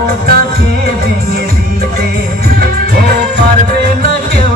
পারবো তাকে ভেঙে দিতে। ও পারবে না কেউ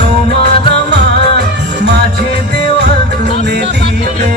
তোমার আমার মাঝে দেওয়াল তুলে দিতে।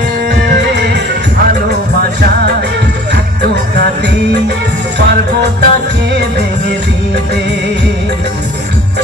ভালোবাসা একটু কাটেই পারবো তাকে ভেঙে দিতে।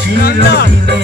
চিরদিনে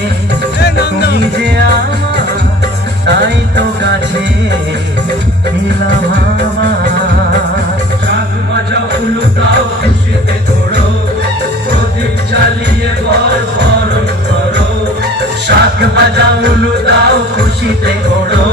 তুমি যে আমার, তাই তো কাছে ছিলাম আমার। শাক বাজাও উলুটাও খুশিতে তোড়ো, প্রদীপ জ্বালিয়ে বর বরণ করো। শাক বাজাও উলু দাও খুশিতে ঘোড়ো,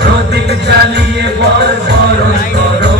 প্রদীপ জ্বালিয়ে বর বরণ করো।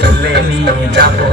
তুলে নিয়ে যাবো